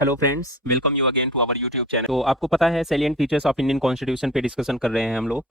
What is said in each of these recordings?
Hello friends, welcome you again to our YouTube channel. तो आपको पता है salient features of Indian constitution पे डिस्कशन कर रहे हैं हम लोग।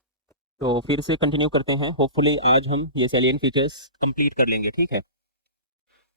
तो फिर से कंटिन्यू करते हैं। होपफुली आज हम ये सैलिएंट फीचर्स कंप्लीट कर लेंगे। ठीक है,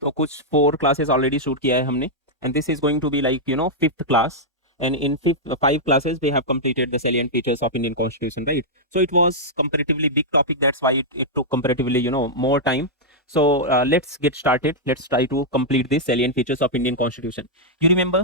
तो कुछ 4 क्लासेस ऑलरेडी शूट किया है हमने and this is going to be like fifth class and in 5 classes we have completed the salient features of Indian constitution, right? So it was comparatively big topic, that's why it took comparatively more time. So let's get started. Let's try to complete this salient features of Indian constitution. You remember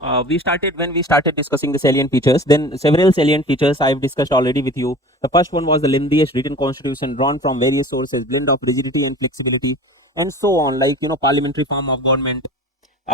when we started discussing the salient features, then several salient features I've discussed already with you. The first one was the lengthiest written constitution drawn from various sources, blend of rigidity and flexibility, and so on, like parliamentary form of government,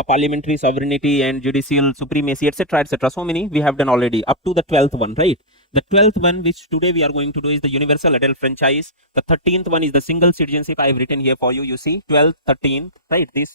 parliamentary sovereignty and judicial supremacy, etc., etc. So many we have done already up to the 12th one, right? The 12th one which today we are going to do is the universal adult franchise. The 13th one is the single citizenship. I have written here for you. You see 12th, 13th, right? These.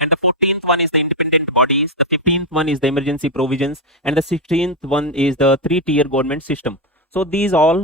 And the 14th one is the independent bodies. The 15th one is the emergency provisions, and the 16th one is the 3-tier government system. So these all,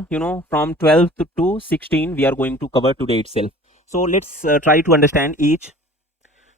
from 12 to 16 we are going to cover today itself. So let's try to understand each.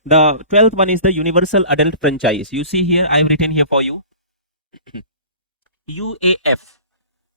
The 12th one is the universal adult franchise. You see here, I have written here for you UAF.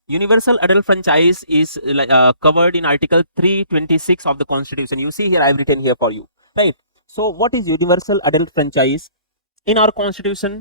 Universal adult franchise is covered in Article 326 of the Constitution. You see here, I have written here for you, right? So what is universal adult franchise? In our Constitution,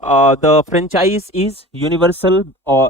the franchise is universal,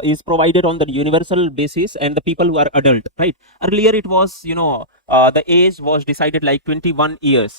is provided on the universal basis, and the people who are adult, right? Earlier it was, the age was decided like 21 years.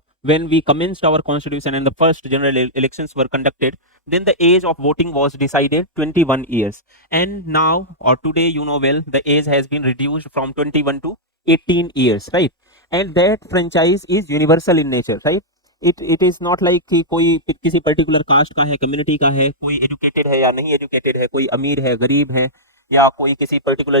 When we commenced our constitution and the first general elections were conducted, then the age of voting was decided 21 years. And now, or today, the age has been reduced from 21 to 18 years, right? And that franchise is universal in nature, right? It is not like कि कोई किसी particular caste का है, community का है, कोई educated है या नहीं एजुकेटेड है, कोई अमीर है, गरीब है, या कोई किसी पर्टिकुलर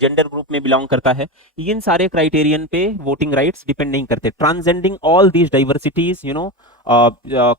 जेंडर ग्रुप में बिलोंग करता है. इन सारे क्राइटेरियन पे वोटिंग राइट्स डिपेंड नहीं करते. Transcending all these diversities,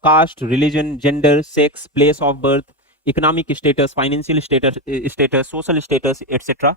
caste, religion, gender, sex, place of birth, economic status, financial status, social status, etcetera,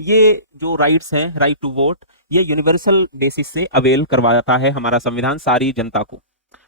ये जो राइट्स हैं, राइट टू वोट, ये यूनिवर्सल बेसिस से अवेल करवाता है हमारा संविधान सारी जनता को.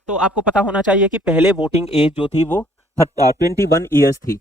तो आपको पता होना चाहिए कि पहले वोटिंग एज जो थी वो 21 ईयर्स थी,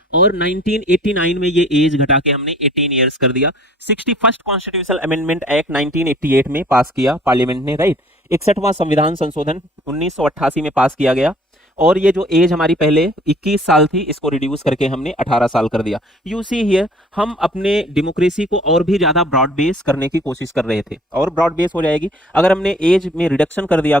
और 1989 में ये एज घटा के हमने 18 इयर्स कर दिया. 61st कॉन्स्टिट्यूशनल अमेंडमेंट एक्ट 1988 में पास किया पार्लियामेंट ने, राइट? 61वां संविधान संशोधन 1988 में पास किया गया, और ये जो एज हमारी पहले 21 साल थी, इसको रिड्यूस करके हमने 18 साल कर दिया. यू सी हियर, हम अपने डेमोक्रेसी को और भी ज्यादा ब्रॉड बेस करने की कोशिश कर रहे थे, और ब्रॉड बेस हो जाएगी अगर हमने एज में रिडक्शन कर दिया,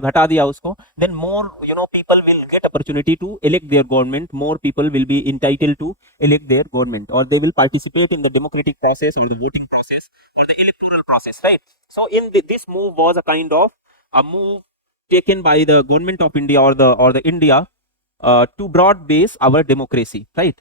घटा दिया उसको. Then more people will get opportunity to elect their government, more people will be entitled to elect their government, or they will participate in the democratic process or the voting process or the electoral process, right? So in this move was a kind of a move taken by the government of India or the India to broad base our democracy, right?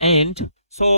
And so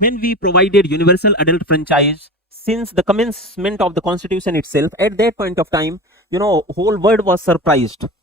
when we provided universal adult franchise since the commencement of the constitution itself, at that point of time, whole world was surprised.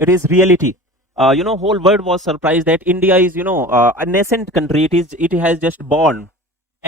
It is reality. Whole world was surprised that India is, a nascent country. It has just born,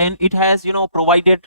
and it has, provided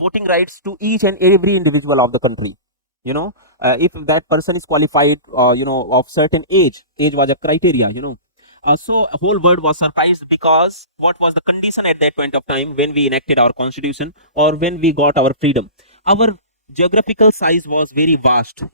voting rights to each and every individual of the country. If that person is qualified, of certain age was a criteria. So whole world was surprised, because what was the condition at that point of time when we enacted our constitution or when we got our freedom? Our geographical size was very vast.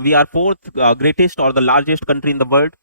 We are 4th greatest or the largest country in the world.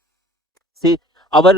See, our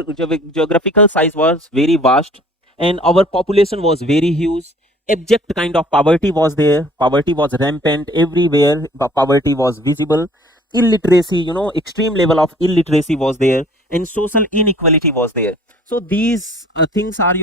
geographical size was very vast, and our population was very huge. Abject kind of poverty was there. Poverty was rampant everywhere. Poverty was visible. Illiteracy, extreme level of illiteracy was there, and social inequality was there. So these things are,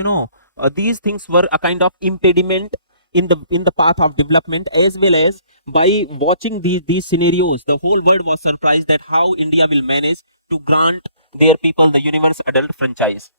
these things were a kind of impediment in the path of development, as well as by watching these scenarios, the whole world was surprised that how India will manage to grant their people the universal adult franchise.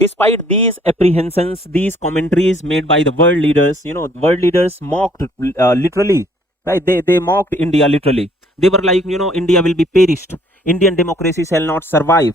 Despite these apprehensions, these commentaries made by the world leaders, world leaders mocked, literally, right? They mocked India literally. They were like, India will be perished, Indian democracy shall not survive.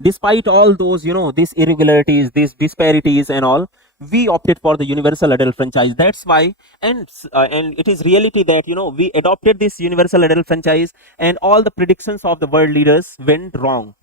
Despite all those, these irregularities, these disparities and all, we opted for the universal adult franchise. That's why, and it is reality that we adopted this universal adult franchise, and all the predictions of the world leaders went wrong.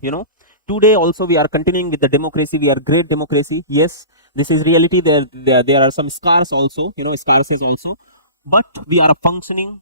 Today also we are continuing with the democracy. We are great democracy. Yes, this is reality. There are some scars also, scarces also, but we are a functioning,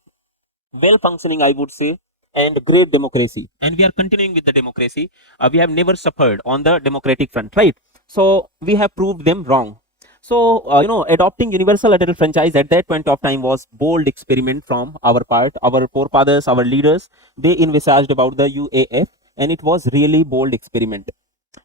well functioning, I would say, and great democracy, and we are continuing with the democracy. We have never suffered on the democratic front, right? So we have proved them wrong. So adopting universal adult franchise at that point of time was bold experiment from our part. Our forefathers, our leaders, they envisaged about the UAF, and it was really bold experiment.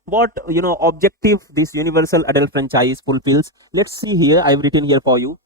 What objective this universal adult franchise fulfills? Let's see here. I've written here for you.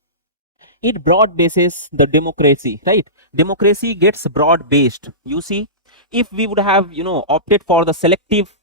It broad bases the democracy, right? Democracy gets broad based. You see, if we would have opted for the selective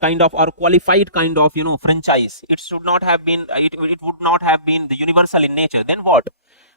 kind of or qualified kind of franchise, it should not have been, it would not have been the universal in nature. Then what?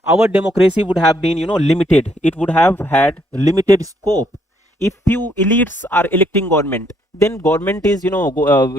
Our democracy would have been limited. It would have had limited scope. If few elites are electing government, then government is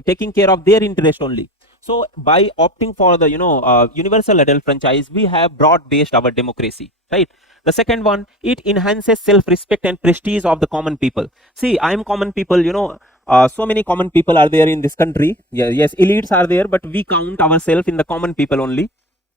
taking care of their interest only. So by opting for the universal adult franchise, we have broad based our democracy, right? The second one, it enhances self respect and prestige of the common people. See, I am common people, so many common people are there in this country. Yeah, yes, elites are there, but we count ourselves in the common people only,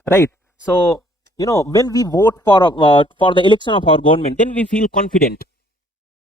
right? So when we vote for the election of our government, then we feel confident.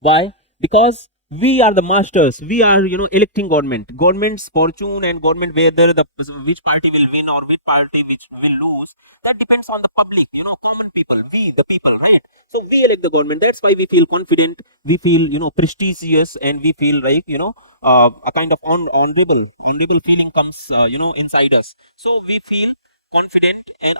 Why? Because we are the masters. We are electing government's fortune, and government, whether the which party will win or which party which will lose, that depends on the public, common people, we the people, right? So we elect the government. That's why we feel confident, we feel prestigious, and we feel like a kind of honorable feeling comes inside us. So we feel confident, and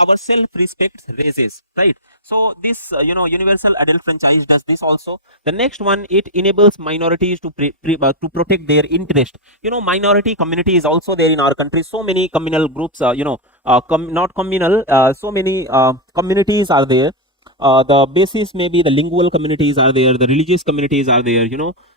our self respect raises, right? So this universal adult franchise does this also. The next one, it enables minorities to to protect their interest. Minority community is also there in our country. So many communal groups, not communal, so many communities are there. The basis maybe the lingual communities are there, the religious communities are there,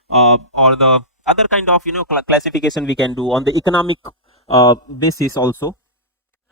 or the other kind of classification we can do on the economic basis also.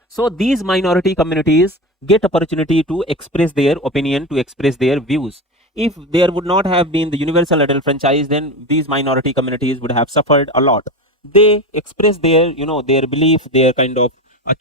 So these minority communities get opportunity to express their opinion, to express their views. If there would not have been the universal adult franchise, then these minority communities would have suffered a lot. They express their, their belief, their kind of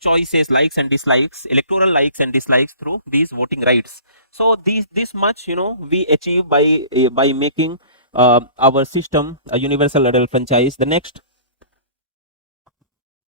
choices, likes and dislikes, electoral likes and dislikes through these voting rights. So this much, we achieve by making our system a universal adult franchise. The next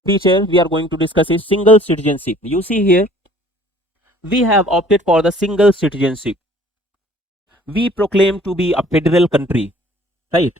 feature we are going to discuss is single citizenship. You see here, we have opted for the single citizenship. We proclaim to be a federal country, right?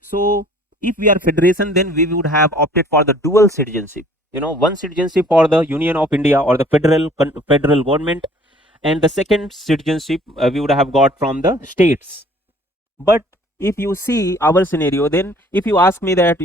So if we are federation, then we would have opted for the dual citizenship. One citizenship for the Union of India or the federal government, and the second citizenship we would have got from the states. But if you see our scenario, then if you ask me that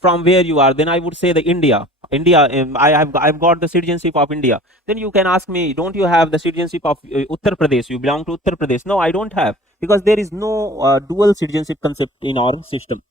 from where you are, then I would say the India. I've got the citizenship of India. Then you can ask me, don't you have the citizenship of Uttar Pradesh? You belong to Uttar Pradesh? No, I don't have, because there is no dual citizenship concept in our system.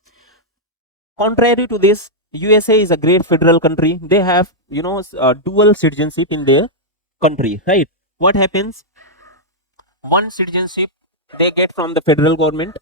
Contrary to this, USA is a great federal country. They have dual citizenship in their country, right? What happens? One citizenship they get from the federal government,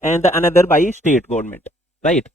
and the another by state government, right?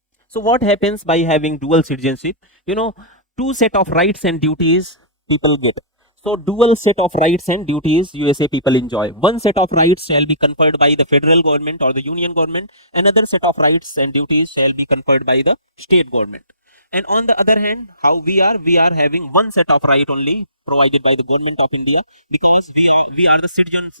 So what happens by having dual citizenship? Two set of rights and duties people get. So dual set of rights and duties USA people enjoy. One set of rights shall be conferred by the federal government or the union government. Another set of rights and duties shall be conferred by the state government. And on the other hand, how we are having one set of right only provided by the government of India, because we are the citizens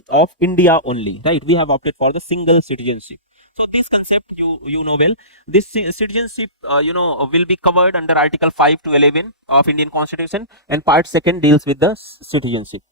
of India only, right? We have opted for the single citizenship. So this concept you know well. This citizenship will be covered under Article 5 to 11 of Indian Constitution, and Part 2 deals with the citizenship.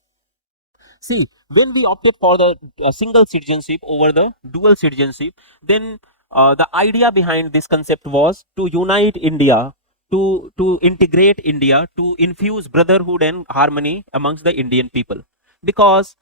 See, when we opted for the single citizenship over the dual citizenship, then the idea behind this concept was to unite India, to integrate India, to infuse brotherhood and harmony amongst the Indian people. because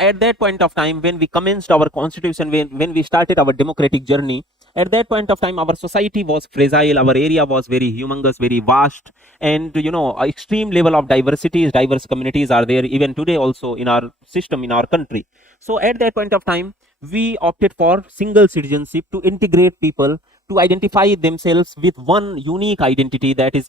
at that point of time when we commenced our constitution, when we started our democratic journey, at that point of time our society was fragile, our area was very humongous, very vast, and a extreme level of diversities, diverse communities are there even today also in our system, in our country. So at that point of time we opted for single citizenship to integrate people to identify themselves with one unique identity, that is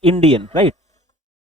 Indian, right?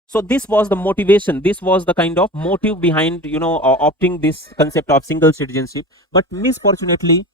So this was the motivation, this was the kind of motive behind opting this concept of single citizenship. But misfortunately,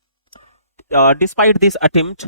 despite this attempt,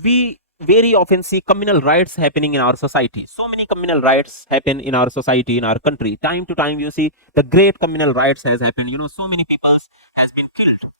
we very often see communal riots happening in our society. So many communal riots happen in our society, in our country. Time to time you see the great communal riots has happened, so many people has been killed.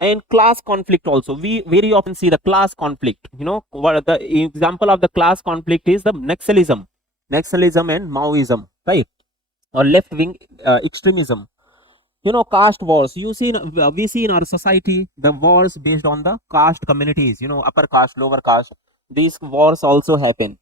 And class conflict also, we very often see the class conflict. What the example of the class conflict is the Naxalism and Maoism, right? Or left wing extremism. Caste wars, we see in our society the wars based on the caste communities, upper caste, lower caste. These wars also happen.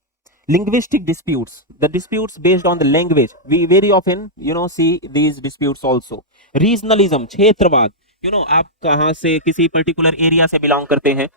Linguistic disputes, the disputes based on the language, we very often see these disputes also. Regionalism, क्षेत्रवाद, आप कहाँ से किसी particular area से belong करते हैं,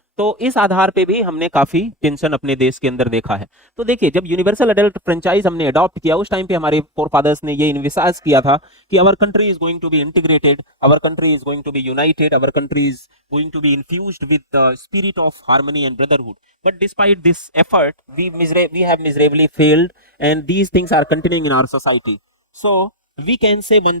तो इस आधार पे भी हमने काफी टेंशन अपने देश के अंदर देखा है. तो देखिए, जब यूनिवर्सल अडल्ट फ्रेंचाइज हमने अडॉप्ट किया, उस टाइम पे हमारे फोरफादर्स ने ये इन्विसाज किया था कि our country is going to be integrated, our country is going to be united, our country is going to be infused with the spirit of harmony and brotherhood. But despite this effort we have miserably failed, and these things are continuing in our society. So we can say one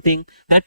thing, that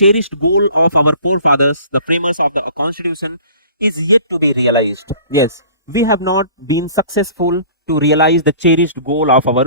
cherished goal of our forefathers, the framers of the constitution, is yet to be realized. Yes, we have not been successful to realize the cherished goal of our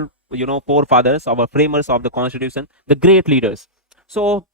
forefathers, our framers of the constitution, the great leaders. So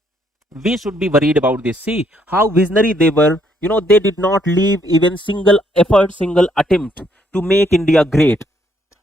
we should be worried about this. See how visionary they were. They did not leave even single effort, single attempt to make India great.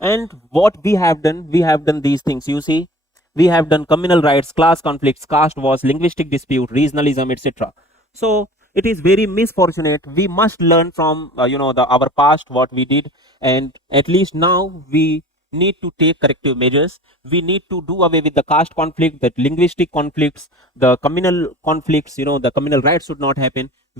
And what we have done these things. You see, we have done communal riots, class conflicts, caste wars, linguistic dispute, regionalism, etc. So it is very misfortunate. We must learn from our past, what we did, and at least now we need to take corrective measures. We need to do away with the caste conflict, the linguistic conflicts, the communal conflicts. The communal riots should not happen.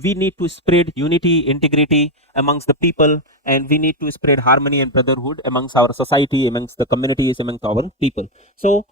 We need to spread unity, integrity amongst the people, and we need to spread harmony and brotherhood amongst our society, amongst the communities, amongst our people. So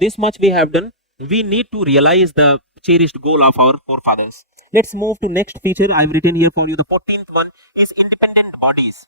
this much we have done. We need to realize the cherished goal of our forefathers. Let's move to next feature I've written here for you. The 14th one is independent bodies.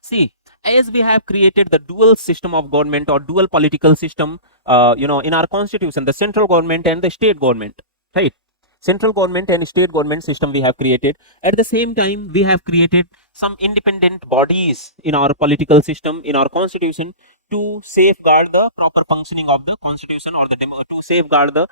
See, as we have created the dual system of government or dual political system, in our constitution, the central government and the state government, right? Central government and state government system we have created. At the same time, we have created some independent bodies in our political system, in our constitution, to safeguard the proper functioning of the constitution, or to safeguard the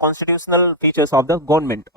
constitutional features of the government,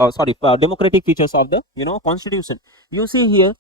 democratic features of the constitution. You see here,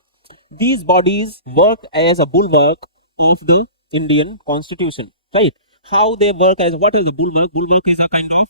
these bodies work as a bulwark of the Indian constitution, right? How they work as, what is the bulwark? Bulwark is a kind of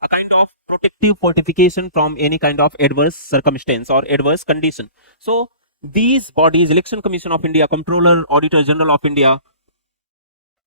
a kind of protective fortification from any kind of adverse circumstance or adverse condition. So these bodies, Election Commission of India, Comptroller, Auditor General of India,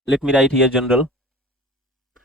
let me write here general,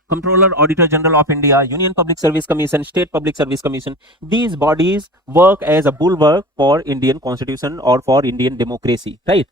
Comptroller, Auditor General of India, Union Public Service Commission, State Public Service Commission, these bodies work as a bulwark for Indian constitution or for Indian democracy, right?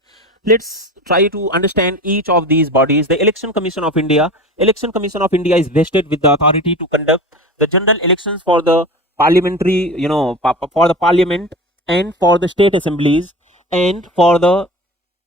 Let's try to understand each of these bodies. The Election Commission of India. Election Commission of India is vested with the authority to conduct the general elections for the parliamentary, for the parliament and for the state assemblies and for the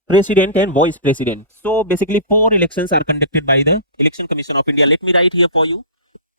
president and vice president. So basically 4 elections are conducted by the Election Commission of India. Let me write here for you.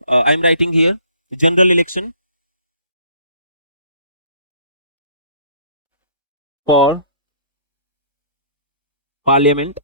I'm writing here general election for parliament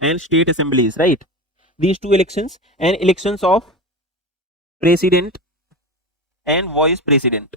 and state assemblies, right? These 2 elections, and elections of president and vice president,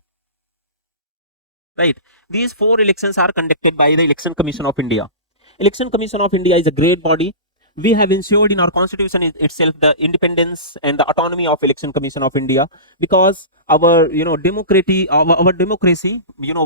right? These 4 elections are conducted by the Election Commission of India. Election Commission of India is a great body. we have ensured in our constitution itself the independence and the autonomy of Election Commission of India, because our our democracy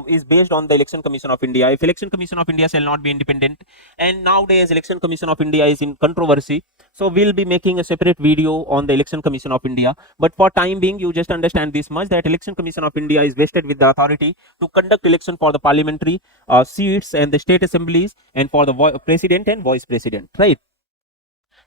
is based on the Election Commission of India. If Election Commission of India shall not be independent, and nowadays Election Commission of India is in controversy, so we'll be making a separate video on the Election Commission of India. But for time being, you just understand this much, that Election Commission of India is vested with the authority to conduct election for the parliamentary seats and the state assemblies, and for the president and vice president, right?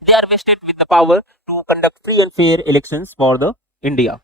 They are vested with the power to conduct free and fair elections for the India.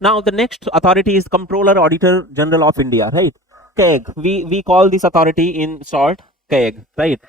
Now the next authority is Comptroller Auditor General of India, right? CAG. We call this authority in short CAG, right?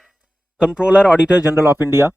Comptroller Auditor General of India.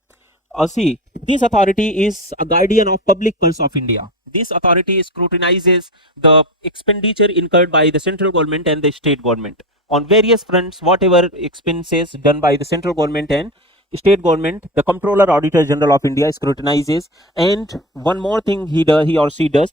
See, this authority is a guardian of public purse of India. This authority scrutinizes the expenditure incurred by the central government and the state government on various fronts. Whatever expenses done by the central government and state government, the Comptroller Auditor General of India scrutinizes. And one more thing she does, she checks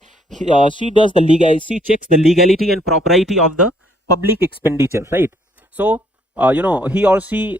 the legality and propriety of the public expenditure, right? So he or she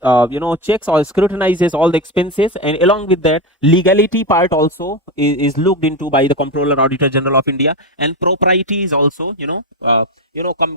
checks or scrutinizes all the expenses, and along with that, legality part also is looked into by the Comptroller Auditor General of India, and propriety is also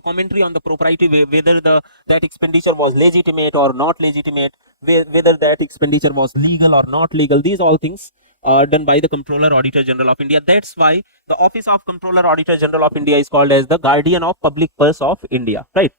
commentary on the propriety, whether that expenditure was legitimate or not legitimate, whether that expenditure was legal or not legal. These all things are done by the Comptroller Auditor General of India. That's why the office of Comptroller Auditor General of India is called as the guardian of public purse of India, right?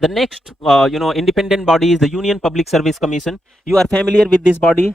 The next independent body is the Union Public Service Commission. You are familiar with this body.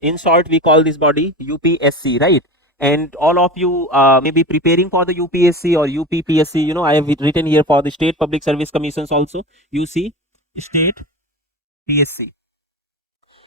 In short, we call this body UPSC, right? And all of you may be preparing for the UPSC or UPPSC. I have written here for the State Public Service Commissions also. You see, State PSC.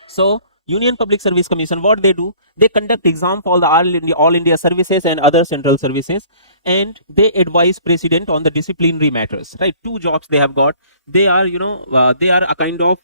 So Union Public Service Commission, what they do, they conduct exam for the all India services and other central services, and they advise president on the disciplinary matters, right? Two jobs they have got. They are they are a kind of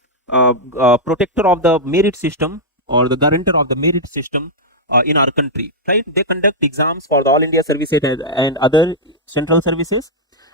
protector of the merit system, or the guarantor of the merit system in our country, right? They conduct exams for the all India services and other central services,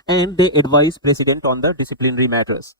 and they advise president on the disciplinary matters.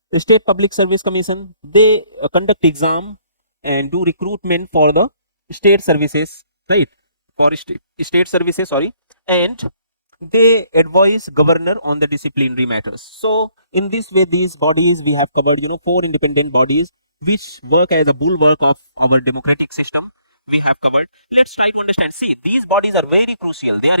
The State Public Service Commission, they conduct exam and do recruitment for the state services, right? For state services, sorry, and they advise governor on the disciplinary matters. So in this way, these bodies we have covered, 4 independent bodies which work as a bulwark of our democratic system. We have covered. Let's try to understand. See, these bodies are very crucial. They are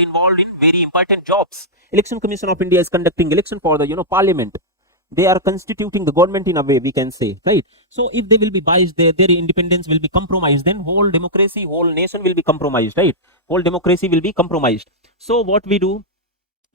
involved in very important jobs. Election Commission of India is conducting election for the parliament. They are constituting the government in a way, we can say, right? So if they will be biased, their independence will be compromised, then whole democracy, whole nation will be compromised, right? Whole democracy will be compromised. So what we do,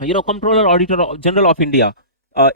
Comptroller Auditor General of India,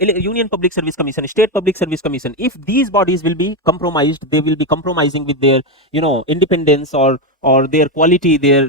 Union Public Service Commission, State Public Service Commission, if these bodies will be compromised, they will be compromising with their independence or their quality, their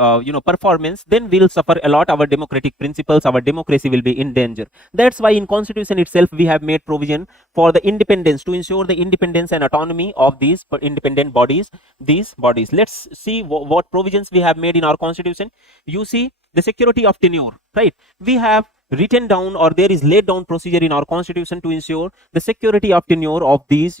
performance, then we'll suffer a lot. Our democratic principles, our democracy will be in danger. That's why in constitution itself we have made provision for the independence, to ensure the independence and autonomy of these independent bodies, Let's see what provisions we have made in our constitution. You see, the security of tenure, right? We have written down, or there is laid down procedure in our constitution to ensure the security of tenure of these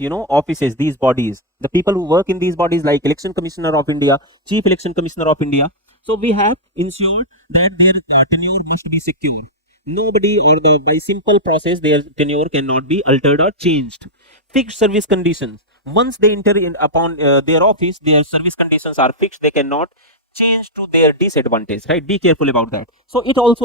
offices, these bodies, the people who work in these bodies, like Election Commissioner of India, Chief Election Commissioner of India. So we have ensured that their tenure must be secure. Nobody, or by simple process, their tenure cannot be altered or changed. Fixed service conditions. Once they enter upon their office, their service conditions are fixed. They cannot change to their disadvantage, right? Be careful about that. So it also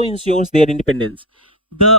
ensures their independence.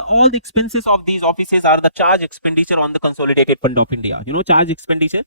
All the expenses of these offices are the charge expenditure on the consolidated fund of India. Charge expenditure,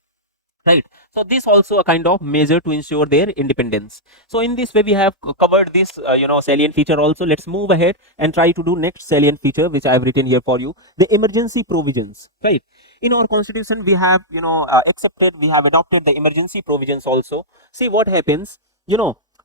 right? So this also a kind of measure to ensure their independence. So in this way we have covered this salient feature also. Let's move ahead and try to do next salient feature, which I have written here for you, the emergency provisions, right? In our constitution we have we have adopted the emergency provisions also. See what happens,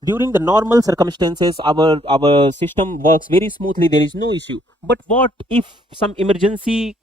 during the normal circumstances, our system works very smoothly. There is no issue. But what if some emergency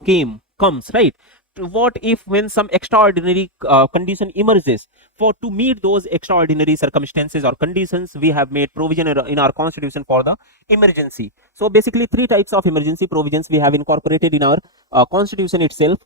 comes, right? What if when some extraordinary condition emerges? To meet those extraordinary circumstances or conditions, we have made provision in our constitution for the emergency. So basically 3 types of emergency provisions we have incorporated in our constitution itself.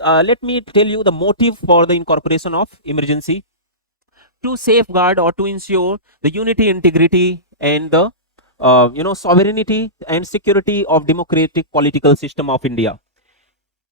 let me tell you the motive for the incorporation of emergency: to safeguard or to ensure the unity, integrity, and the sovereignty and security of democratic political system of India.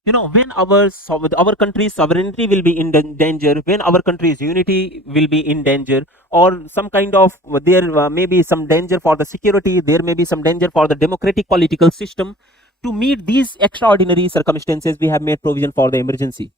When our country's sovereignty will be in danger, when our country's unity will be in danger, or some kind of there may be some danger for the security, there may be some danger for the democratic political system. To meet these extraordinary circumstances, we have made provision for the emergency.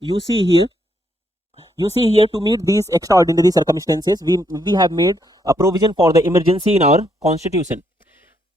you see here to meet these extraordinary circumstances, we have made a provision for the emergency in our constitution.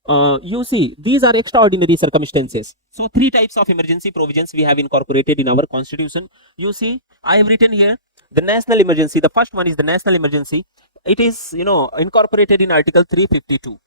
You see, these are extraordinary circumstances. So three types of emergency provisions we have incorporated in our constitution. You see, I have written here the national emergency. The first one is the national emergency. It is, incorporated in Article 352.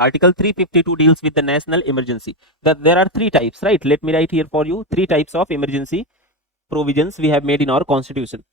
Article 352 deals with the national emergency. There are three types, right? Let me write here for you three types of emergency provisions we have made in our constitution.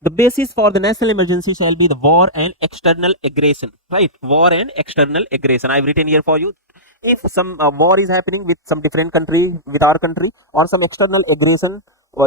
The basis for the national emergency shall be the war and external aggression, right? War and external aggression. I've written here for you. If some war is happening with some different country, with our country, or some external aggression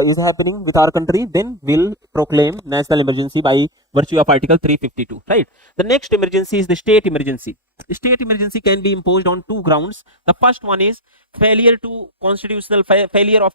is happening with our country, then we'll proclaim national emergency by virtue of Article 352, right? The next emergency is the state emergency. State emergency can be imposed on two grounds. The first one is failure of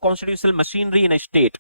constitutional machinery in a state.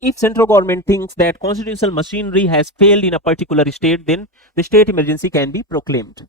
If central government thinks that constitutional machinery has failed in a particular state, then the state emergency can be proclaimed,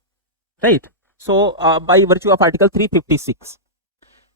right? So by virtue of Article 356.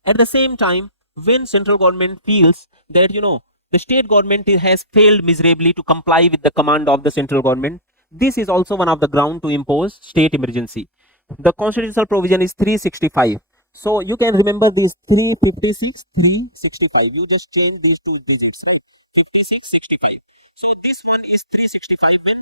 At the same time, when central government feels that the state government has failed miserably to comply with the command of the central government, this is also one of the ground to impose state emergency. The constitutional provision is 365. So you can remember these 356, 365. You just change these two digits, right? 56, 65. So this one is 365. When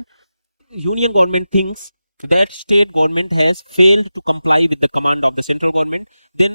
union government thinks that state government has failed to comply with the command of the central government, then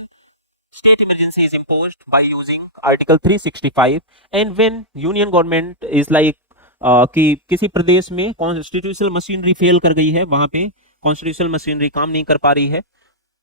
state emergency is imposed by using Article 365. And when union government is like कि किसी प्रदेश में constitutional machinery fail कर गई है, वहां पे constitutional machinery काम नहीं कर पा रही है,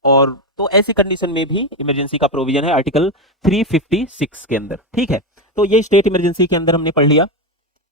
और तो ऐसी कंडीशन में भी इमरजेंसी का प्रोविजन है आर्टिकल 356 के अंदर, ठीक है? तो ये स्टेट इमरजेंसी के अंदर हमने पढ़ लिया.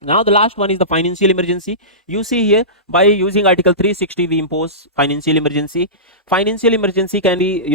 Now the last one is the financial emergency. You see here, by using Article 360 we impose financial emergency. Financial emergency can be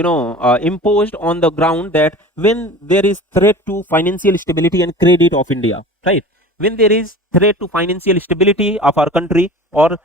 imposed on the ground that when there is threat to financial stability and credit of India, right? When there is threat to financial stability of our country or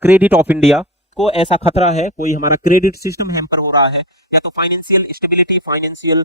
credit of India, को ऐसा खतरा है, कोई हमारा credit system hamper हो रहा है, या तो फाइनेंशियल स्टेबिलिटी, फाइनेंशियल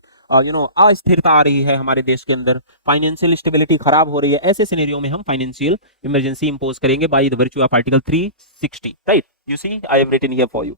अस्थिरता आ रही है हमारे देश के अंदर, फाइनेंशियल स्टेबिलिटी खराब हो रही है, ऐसे सिनेरियो में हम फाइनेंशियल इमरजेंसी इंपोज करेंगे by the virtue of article 360, right? You see, I have written here for you.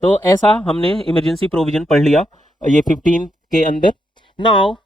तो ऐसा हमने इमरजेंसी प्रोविजन पढ़ लिया ये 15 के अंदर. Now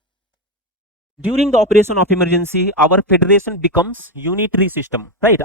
during the operation of emergency, our federation becomes unitary system, right?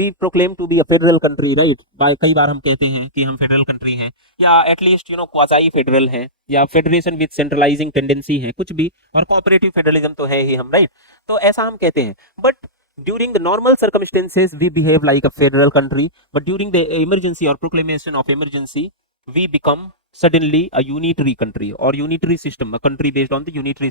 We proclaim to be a federal country, right? by कई बार हम कहते हैं कि हम फेडरल कंट्री हैं, या एटलीस्ट क्वाजाई फेडरल हैं, या फेडरेशन विद सेंट्रलाइजिंग टेंडेंसी है, कुछ भी, और कोऑपरेटिव फेडरलिज्म तो है ही हम, राइट? तो ऐसा हम कहते हैं. But during the normal circumstances we behave like a federal country, but during the emergency or proclamation of emergency we become suddenly a unitary country or unitary system, a country based on the unitary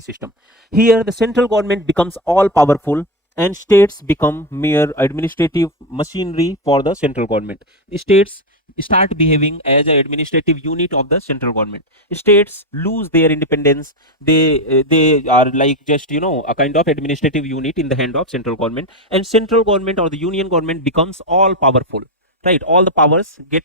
system. Here the central government becomes all powerful and states become mere administrative machinery for the central government. States start behaving as an administrative unit of the central government. States lose their independence. They are like just a kind of administrative unit in the hand of central government, and central government or the union government becomes all powerful, right? All the powers get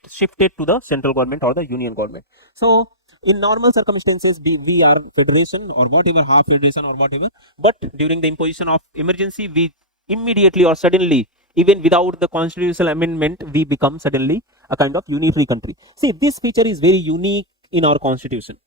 shifted to the central government or the union government. So in normal circumstances we are federation or whatever, half federation or whatever, but during the imposition of emergency we immediately or suddenly, even without the constitutional amendment, we become suddenly a kind of unitary country. See, this feature is very unique in our constitution.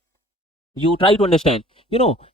You try to understand,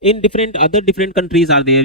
in different countries are there,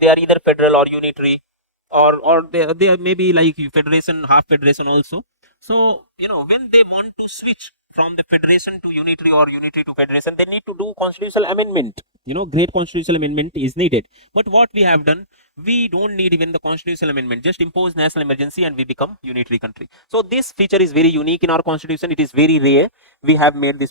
they are either federal or unitary, or they may be like federation, half federation also. So when they want to switch from the federation to unitary or unitary to federation, they need to do constitutional amendment. Great constitutional amendment is needed. But what we have done, we don't need even the constitutional amendment, just impose national emergency and we become unitary country. So this feature is very unique in our constitution. It is very rare we have made this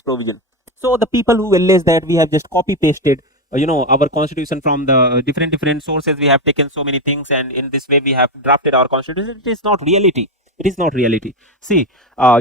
provision. So the people who allege that we have just copy pasted our constitution from the different sources. We have taken so many things, and in this way we have drafted our constitution. It is not reality. It is not reality. See, uh,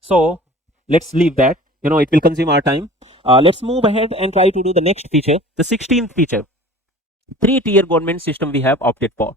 so let's leave that. It will consume our time. Let's move ahead and try to do the next feature, the 16th feature. 3-tier government system we have opted for.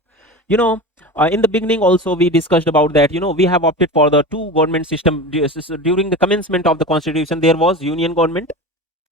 In the beginning also we discussed about that. We have opted for the two government system. During the commencement of the constitution, there was union government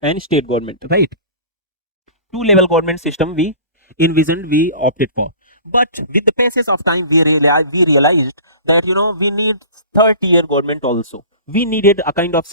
and state government, right? Two level government system we envisioned, we opted for. But with the passage of time, we realized that we need third tier government also. We needed a kind of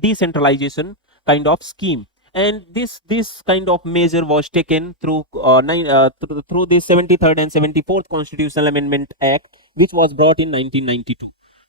decentralization kind of scheme, and this kind of measure was taken through through the 73rd and 74th Constitutional Amendment Act, which was brought in 1992.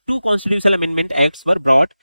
Two constitutional amendment acts were brought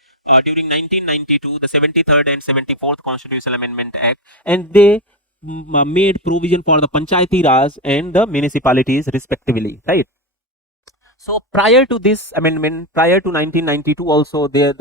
during 1992, the 73rd and 74th Constitutional Amendment Act, and they made provision for the Panchayati Raj and the municipalities respectively, right? So prior to this amendment, prior to 1992 also, the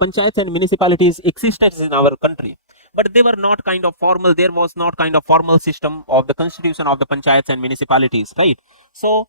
panchayats and municipalities existed in our country, but they were not kind of formal. There was not kind of formal system of the constitution of the panchayats and municipalities, right? So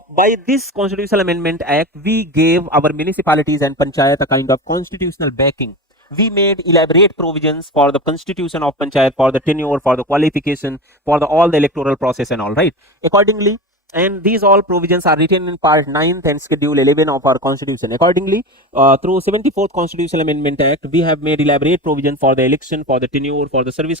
by this Constitutional Amendment Act, we gave our municipalities and panchayat a kind of constitutional backing. We made elaborate provisions for the constitution of panchayat, for the tenure, for the qualification, for all the electoral process and all, right? Accordingly, and these all provisions are written in part 9th and schedule 11 of our constitution. Accordingly, through 74th Constitutional Amendment Act, we have made elaborate provision for the election, for the tenure, for the service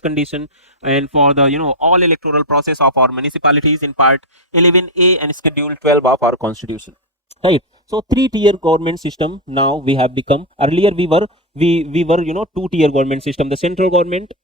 condition, and for the all electoral process of our municipalities in part 11A and schedule 12 of our constitution, right? So 3-tier government system now we have become. Earlier we were 2-tier government system. The central government,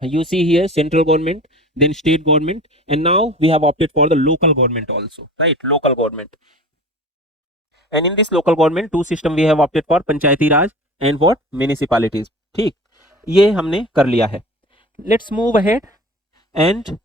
you see here, central government, then state government, and now we have opted for the local government also, right? Local government. And in this local government, two system we have opted for, Panchayati Raj and what? Municipalities. ठीक, ये हमने कर लिया है. Let's move ahead and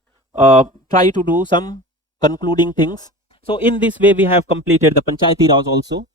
try to do some concluding things. So in this way we have completed the Panchayati Raj also.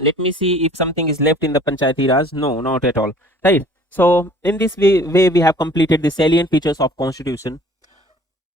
Let me see if something is left in the Panchayati Raj. No, not at all, right? So in this way we have completed the salient features of constitution.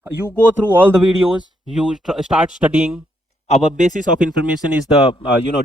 You go through all the videos, you start studying. Our basis of information is the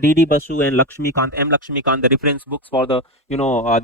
D.D. Basu and M. Lakshmikant, the reference books for the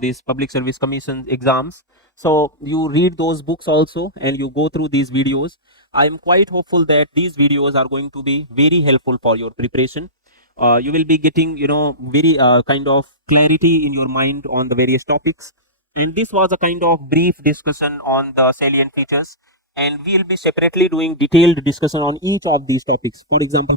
these public service commission exams. So you read those books also and you go through these videos. I am quite hopeful that these videos are going to be very helpful for your preparation. You will be getting very kind of clarity in your mind on the various topics. And this was a kind of brief discussion on the salient features, and we will be separately doing detailed discussion on each of these topics. For example,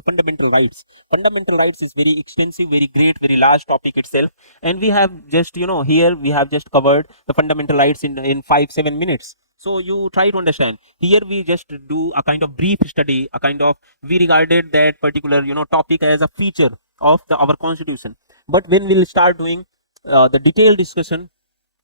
fundamental rights. Fundamental rights is very extensive, very great, very large topic itself, and we have just here we have just covered the fundamental rights in 5-7 minutes. So you try to understand. Here we just do a kind of brief study, a kind of, we regarded that particular topic as a feature of our constitution. But when we'll start doing the detailed discussion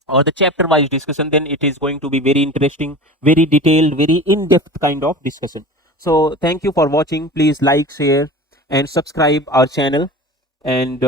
or the chapter wise discussion, then it is going to be very interesting, very detailed, very in-depth kind of discussion. So thank you for watching. Please like, share and subscribe our channel. And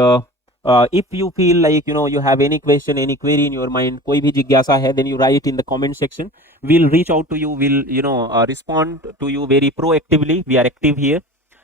if you feel like you have any question, any query in your mind, koi bhi jigyasa hai, then you write in the comment section. We'll reach out to you, we'll respond to you very proactively. We are active here.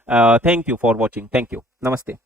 Thank you for watching. Thank you. Namaste.